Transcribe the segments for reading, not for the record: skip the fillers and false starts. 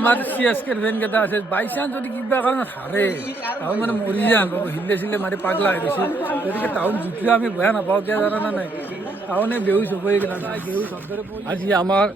আমার সিএসকের ফ্যান কেটা আছে বাই চান্স যদি কিবা কারণে হারে তাহলে মানে মরি যান হিলে চিলে মারি পাগলা হয়ে গেছে গতিকে টাউন জিতিও আমি বেয়া নাপাওঁ কিয় জানা নাই টাউনে বেহুচ হ'বই গেলাম আজি আমাৰ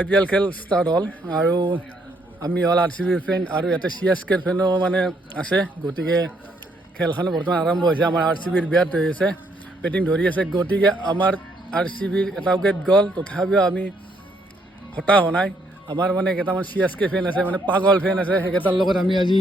IPL খেল ষ্টাৰ্ট হ'ল আৰু আমি হ'ল RCB ফেন আৰু ইয়াতে CSKৰ ফেনো মানে আছে গতিকে খেলখন বৰ্তমান আৰম্ভ হৈছে আমাৰ RCBৰ বেট হৈ আছে বেটিং ধৰি আছে গতিকে আমাৰ RCBৰ এটা উইকেট গ'ল তথাপিও আমি হতাশ হোৱা নাই আমাৰ মানে কেইটামান CSK ফেন আছে মানে পাগল ফেন আছে সেইকেইটাৰ লগত আমি আজি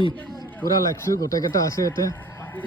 পূৰা লাগিছোঁ গোটেইকেইটা আছে ইয়াতে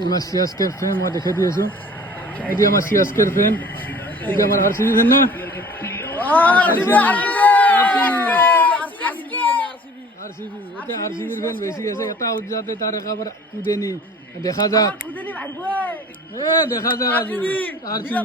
আমাৰ CSK ফেন মই দেখাই দি আছোঁ এইটো আমাৰ CSK ফেন এইটো আমাৰ RCB ফেন না RCB এতিয়া RCBৰ ফেন বেছি আছে এটা আউট যাতে তাৰ একেবাৰে কুদেনি দেখা যাক দেখা যাক আজি RCB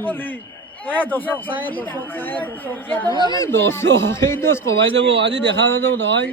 দশ কমাই যাব আজি দেখা নাযাব নহয়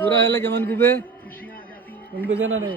বুঢ়া হ'লে কিমান কোবে গম পাইছে না নাই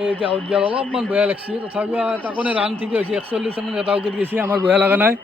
এই এতিয়া আউট গেল অলপমান বেয়া লাগছে তথাপিও তাকোনে ৰাণ ঠিকে হৈছে 41 ৰানত এটা উইকেট গৈছে আমাৰ বেয়া লগা নাই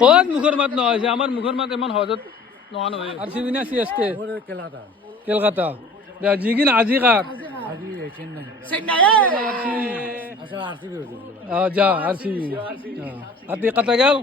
ক'ত মুখৰ মাত নহয় আমাৰ মুখৰ মাত ইমান সহজত নোহোৱা নহয় RCB না CSK কেলকাতা যিকিন আজি কাৰ যা RCB আতি কাটা গেল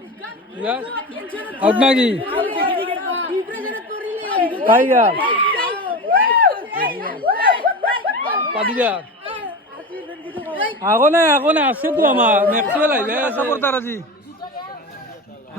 আউট নাকি পাই গেল পাতি গেল আগনে আছে তো আমার ম্যাক্সওয়েল আইবে সাপোর্টার আজি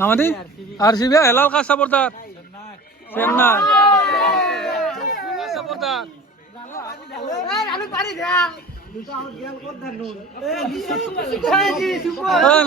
আমাদের RCB হেলাল কা সাপোর্টার চেন্না সাপোর্টার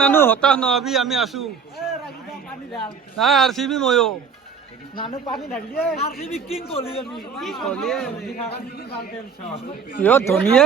নানু হতাশ নহবি আমি আছো নাই RCB ময়ো ধোনীয়ে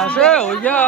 আছে হৈ গা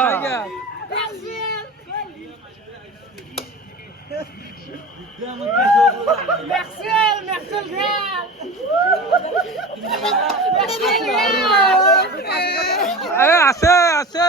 আছে আছে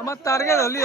আমার টার্গেট হলি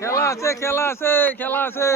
খেলা আছে খেলা আছে খেলা আছে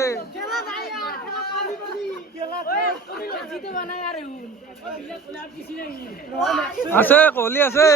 আছে কোহলি আছে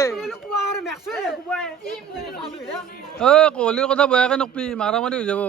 কোহলিৰ কথা বেয়াকে নকবি মাৰামাৰি হৈ যাব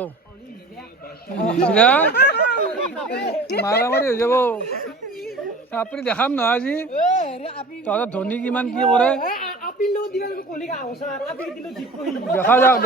মাৰামাৰি হৈ যাব আপুনি দেখাম নহয় আজি তহঁতৰ ধোনী কিমান কি কৰে দেখা যাওক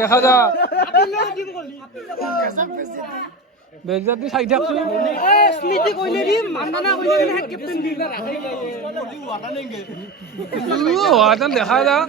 বেজাতি চাই থাকছো দেখা যাওক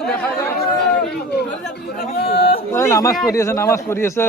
নামাজ পঢ়ি আছে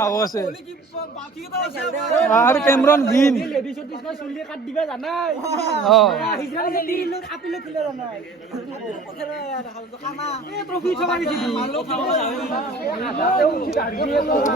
হাও আছে আৰু কেমৰন গ্ৰীণ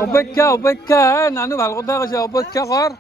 অপেক্ষা অপেক্ষা নানু ভাল কথা কৈছে অপেক্ষা কৰ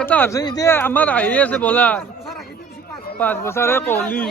এটা আছে এতিয়া আমাৰ আহি আছে বলা 5 বছৰে কোহলি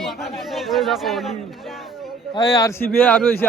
এই RCB আৰু হৈছে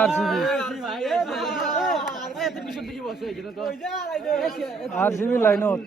RCB লাইনত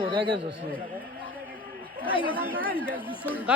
বঢ়িয়াকে যছে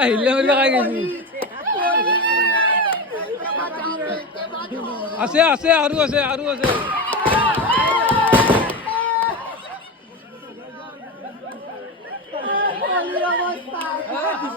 হিলে মিলে খাই গেছি আছে আছে আৰু আছে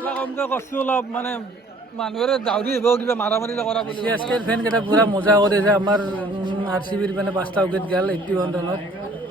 কমকে কষ্ট অলপ মানে মানুহে দাউৰি আহিব কিবা মাৰামাৰি কৰা বুলি CSKৰ ফেন কেইটা পুৰা মজা কৰিছে আমাৰ RCBৰ মানে 5টা উইকেট গেল 81 ৰানত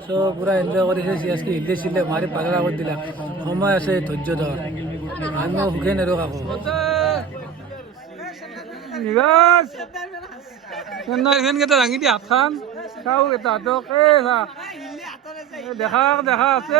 চ' পুৰা এনজয় কৰিছে CSK হিলে চিলে মাৰি পাগলা কৰি দিলা সময় আছে ধৈৰ্য ধৰ আমি সুখে নেৰো কাকো চেন্নাইৰ ফেন কেইটা দাঙি দি হাতখন চাওঁ এটা হাতক দেখা আছে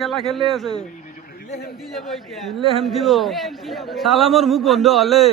খেলা খেলি আছে দিব সালামৰ মুখ বন্ধ হলে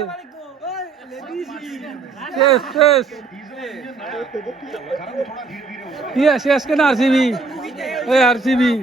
সিএসকে না আৰসিবি এই আৰসিবি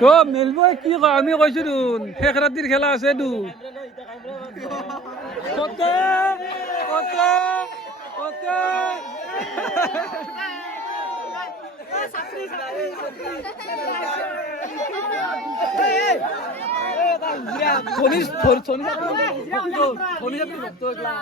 সব মিলব কি কয় আমি কৈছো দেখোন শেষ ৰাতিৰ খেলা আছে দু ওকে ওকে ওকে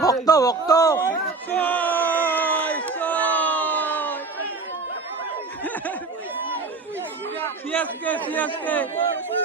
ভক্ত ভক্ত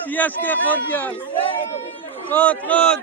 সিএসকে ক'ত গেল ক'ত ক'ত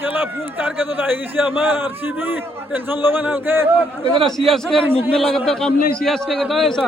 খেলা ফুল টার্গেটত আহি গৈছে আমাৰ আৰচিবি টেনচন ল'ব নালাগে এইকেইটা চিএছকেৰ মুখ মেলাকেইটা কাম নাই চিএছকে কেইটাই চা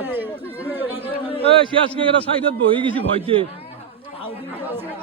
এই চিএছকে কেইটা চাইডত বহি গৈছে ভয়তে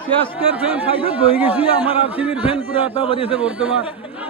চিএছকেৰ ফেন চাইডত বহি গৈছে আমাৰ আৰচিবিৰ ফেন পুৰা এটা বাঢ়ি আছে বৰ্তমান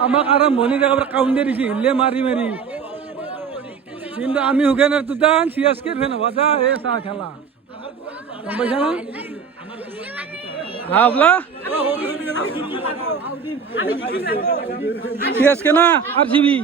আমাক আৰম্ভণিত একেবাৰে কাউণ্টে দিছে হিলে মাৰি মাৰি কিন্তু আমি হুকেনৰ দুটান চিএছকেৰ ফেন হ'ব যা এই চাহ খেলা গম পাইছা না হাবলা সিএসকে না আরসিবি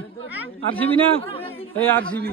না এই আরসিবি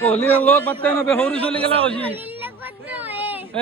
কোহলিৰ লগত পাত্তা নাপায় সৰু চলি গেলা কৈছি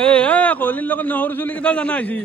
এই কোহলিৰ লগত সৰু চলি কেইটা জানা হৈছি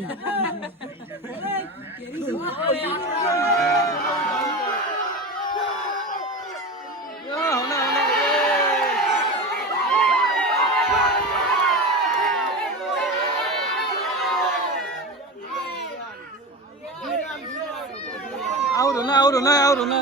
Out na.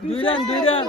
Duy রান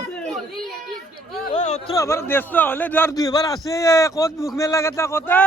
ও অত্র আবার দেশ হলে আর দুইবার আছে কত মুখ মেলা কথা কথা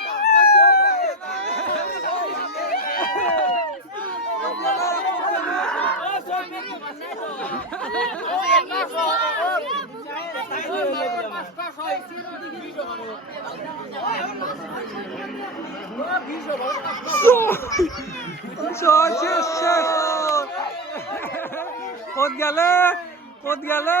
কত গেলে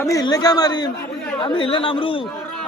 আমি হিলে কে মারিম আমি হিলে নামরু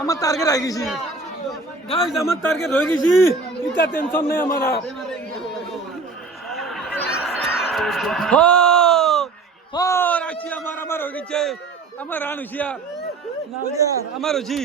আমার টার্গেট আই গেছি গাইজ আমার টার্গেট হয়ে গেছি এটা টেনশন নেই আমার আছি আমার হয়ে গেছে আমার রান হয়েছি আমার হয়েছি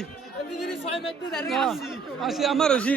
আছে আমার হয়েছি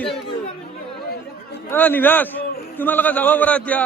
নিবাস তোমালোকে যাব পাৰা এতিয়া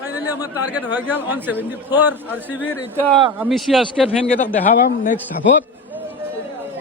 ফাইনেলি আমাৰ টাৰ্গেট হৈ গ'ল 174 আৰচিবিৰ এতিয়া আমি চিএছকেৰ ফেনকেইটাক দেখা পাম নেক্সট হাফত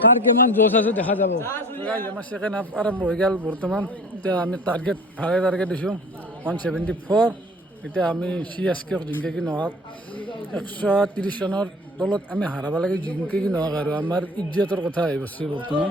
তাৰ কিমান জোচ আছে দেখা যাব আমাৰ ছেকেণ্ড হাফ আৰম্ভ হৈ গ'ল বৰ্তমান এতিয়া আমি ভালে টাৰ্গেট দিছোঁ 174 এতিয়া আমি চিএছকেক জিংকে কি নহওক 130 ৰানৰ তলত আমি হাৰাব লাগে জিংকে কি নহওক আৰু আমাৰ ইজ্জতৰ কথা আহি গৈছে বৰ্তমান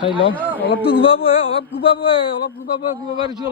চাই লওঁ অলপতো অলপ গুবাব পাৰিছোঁ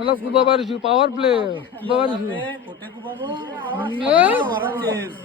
অলপ গুবাব পাৰিছোঁ পাৱাৰ প্লে গুবাব পাৰিছোঁ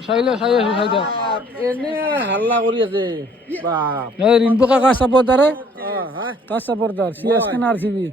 চাই আছো এনে হাল্লা কৰি আছে এই ৰিম্পু কাকা চাপৰ্টাৰে কাৰ চাপৰ্টাৰ চিএছকে না আৰচিবি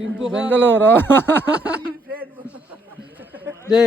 ৰিম্পু বেংগালোৰ দে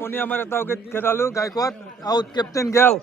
মনি আমাৰ এটা উইকেট খেদালো গায়কোৱাড আউট কেপ্টেইন গেল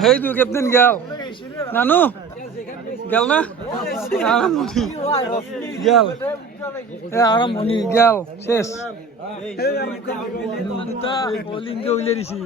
সেইটো কেপ্টেইন গেল নানু গেল না আৰম্ভণি গেল শেষ দুটা বলিংকে উলিয়াই দিছি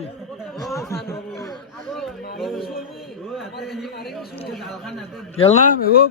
গেল না বেগু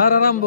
আৰ আৰম্ভ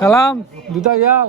সালাম দুটা গেল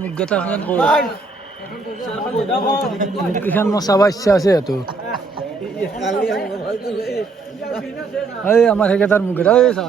মুখ কেইখন মোৰ চাব ইচ্ছা আছে এই আমাৰ সেইকেইটাৰ মুখেৰে এই চা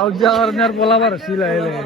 আউট যোৱাৰ কাৰণে আৰু পলাবাৰ হৈছি লাহে লাহে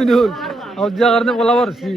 মিনুল আউট যোৱাৰ কাৰণে পলাবাৰ হৈছি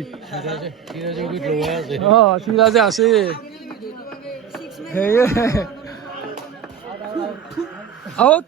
চিৰাজে আছে সেয়ে আউট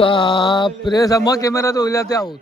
বাপৰে মই কেমেৰাটো উলিয়াতে আউট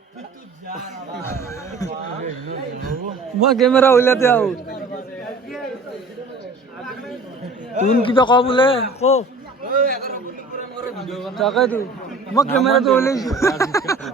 মই কেমেৰা উলিয়াতে আউট তুমি কিবা ক বোলে ক তাকেতো মই কেমেৰাটো উলিয়াইছো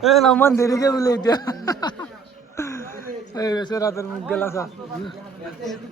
এই নামান দেৰিকে বোলে এতিয়া এই বেচেৰাটোৰ মুখ গেলা চা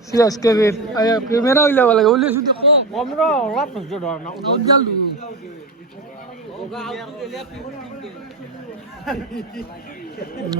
চিএছকে বেট কেমেৰা উলিয়াব লাগে উলিয়াইছো দে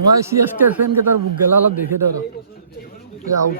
মই চিএছকে ফেন কেইটাৰ মুখ গেলা অলপ দেখে ধৰ আউট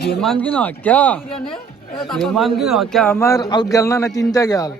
যিমান কি নহয় কিয় যিমান কি নহয় কিয় আমাৰ আউট গেল না নাই তিনিটা গেল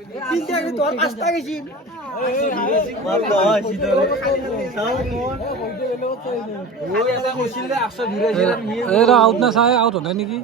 আউট না চাই আউট হয় নেকি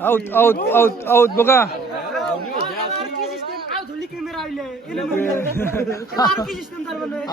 out out out out out বগা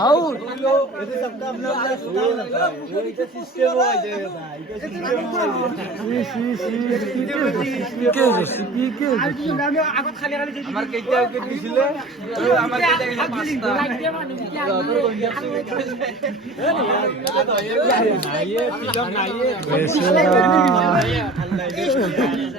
আউট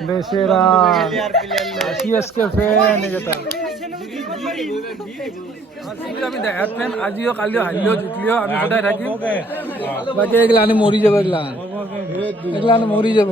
বেচেরা সিএসকে ফ্যান এটা আমি দেখাত ফ্যান আজিও কালিও হাৰিলেও জিতলিও আমি সদায় থাকিম বাকী এইগিলাখানি মৰি যাব এইগিলাখানি মৰি যাব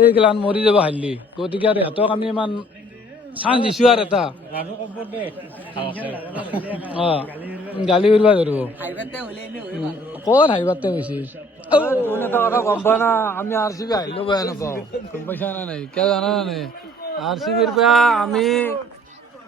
এইগিলাখান মৰি যাব হাৰিলি গতিকে আৰু ইহঁতক আমি ইমান চান্স দিছোঁ আৰু এটা অঁ গালি উৰিব ধৰিব ক'ত হাঁহিবাতে বেছি এটা কথা গম পোৱা না আমি আৰ চি বি হাৰিলেও বেয়া নাপাওঁ গম পাইছা না নাই কিয় জানা না নাই আৰ চি বিৰ পৰা আমি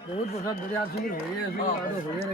বহুত বছৰ ধৰি আৰ চি বিৰ হৈয়ে আছোঁ আৰু হৈয়ে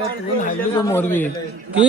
থাকি হাৰিলেও মৰবি কি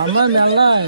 আমাৰ মেলাই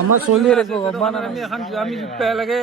আমাৰ চলি ৰাখিব গম পোৱা না আমি এখন আমি জিতবা লাগে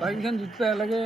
বাকীখন জিতবা লাগে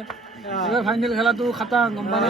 ফাইনেল খেলাটো খাটা গম পোৱা না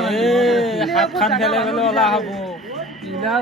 সাতখন খেলে গ'লে ওলা হ'ব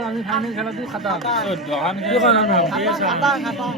আমি ফাইনেল খেলাটো খাটাম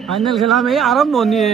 ফাইনেল খেলাম এই আৰম্ভণিয়ে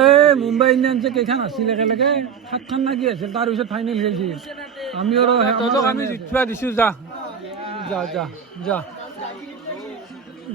এই মুম্বাই ইণ্ডিয়ানছে কেইখন আছিল একেলগে 7খন না কি আছিল তাৰপিছত ফাইনেল খেলিছিল আমি আৰু সিহঁতক আমি জিতবা দিছোঁ যা যা যা যা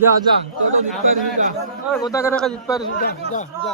যা যা তহঁতক জিতবা দিছোঁ যা গোটাকেইটাকে জিতবা দিছোঁ যা যা যা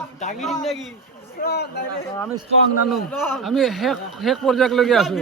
আমি ষ্ট্ৰং নানো আমি শেষ পৰ্যায়লৈকে আছো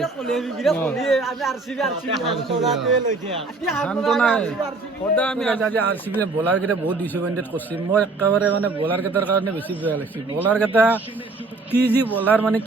নাই সদায় আমি আজি আৰ চি বি বলাৰকেইটা বহুত ডিচএপইণ্টেড কৰিছে মই একেবাৰে মানে বলাৰকেইটাৰ কাৰণে বেছি বেয়া লাগিছে বলাৰকেইটা কি যি বলাৰ মানে